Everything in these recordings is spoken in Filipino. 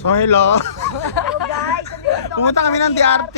So hello. Hello guys, nandito Pumunta kami ng DRT.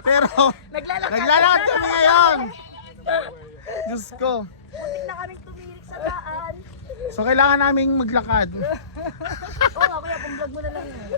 Pero naglalakad kami ngayon. Diyos ko. Muntik na kaming tumirik sa daan. So kailangan naming maglakad. Oo, kuya, kung vlog mo na lang yun.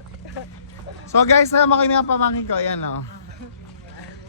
So guys, sama kami ng pamangkin ko. Ayan o.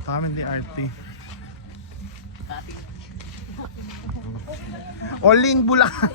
Kami DRT. All-in Bulacan.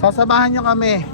Sasabahan nyo kami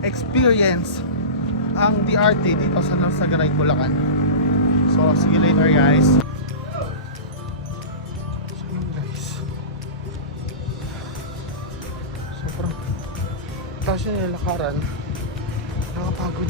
experience ang DRT dito sa Norsagaray, Bulacan. So see you later guys. So yun guys, sobrang taas yung lakaran, nakapagod.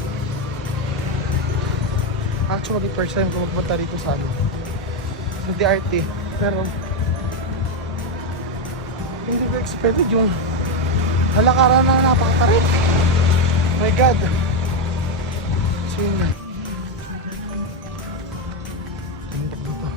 Actually first time ko magpunta dito sa sa DRT, pero hindi ko expected yung halakaran na napakatarik. My God. So yun nga. Tindak mo to.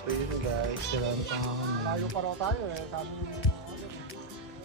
So yun guys. Kailangan pa nga kami. Malayo pa raw tayo eh. Sabi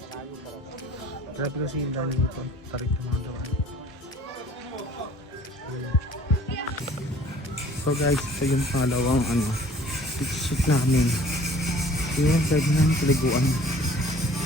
malayo pa raw. Grabe kasi yung dali nito. Tarik ng mga dawaan. So guys, ito yung pangalawang shoot namin. Yun, pwede namin paliguan.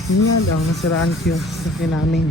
Yun nga lang, nasiraan ko yung sasakyan namin.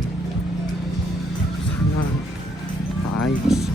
Sana maayos.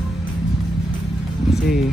Kasi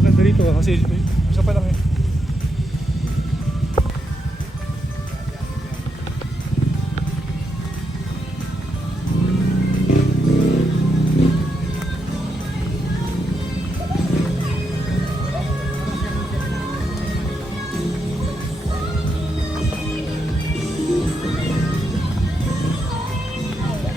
Maganda rito kasi isa pa lang eh.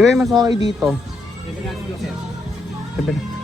di ba mas okay dito?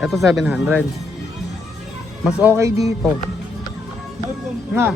Ito 700. Mas okay dito. Nga.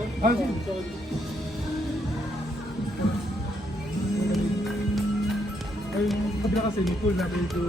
Ay, kabila kasi may pool na dito.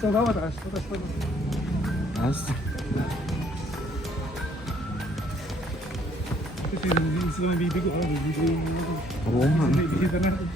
So, gawa taas. Taas pa. As. Kasi hindi sila may bibig ko. Bibig ko yung Oo nga. bibig na natin.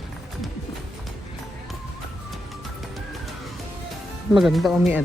Maganda kung may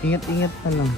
Ingat-ingat pa lang.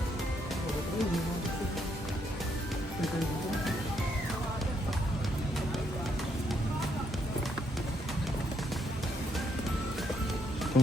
Ito.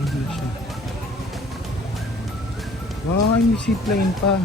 Hindi siya. Wow, may zipline pa.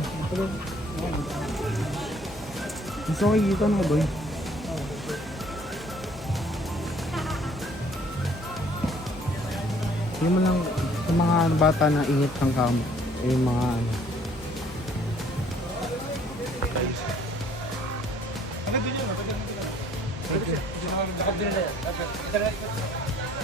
Mas okay dito na boy. Yung lang sa mga bata na ingat ng kamo. Yung mga guys.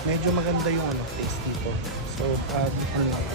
Medyo maganda yung place dito. So, ano lang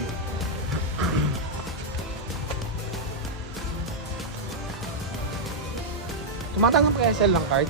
tumatanggap kaya SL ng card?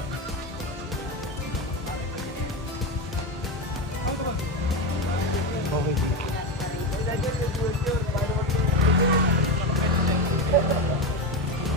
Okay.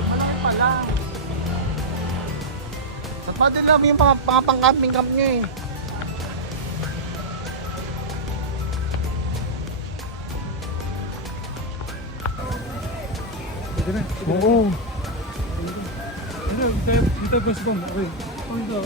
Malaki pala. Napadil lang yung pang-camping camp nyo eh. Pwede na. Oo. Dito po sa bang. Okay. Ito.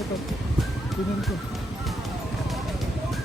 Pwede na ito.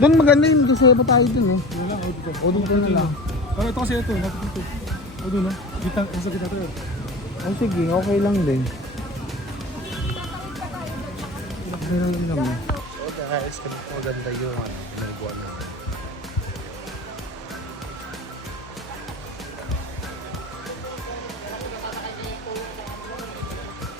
Doon maganda yung kasi pa tayo dun eh. Yun lang. Dito. O dito na lang. Pero ito kasi ito. Napit ito. O doon no? Sa gitna ito. Oh, sige, okay lang din. Okay lang din naman. So guys, maganda yung pinagawa namin.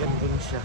Ganda na siya.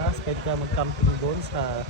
Tapos pwede ka mag-camping doon sa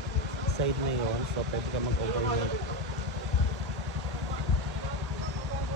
side na yon, so pwede ka mag-overnight.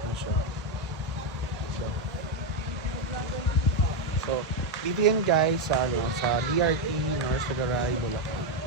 Ano siya? So, dito yan guys sa, sa DRT, Norsagaray, Bulacan.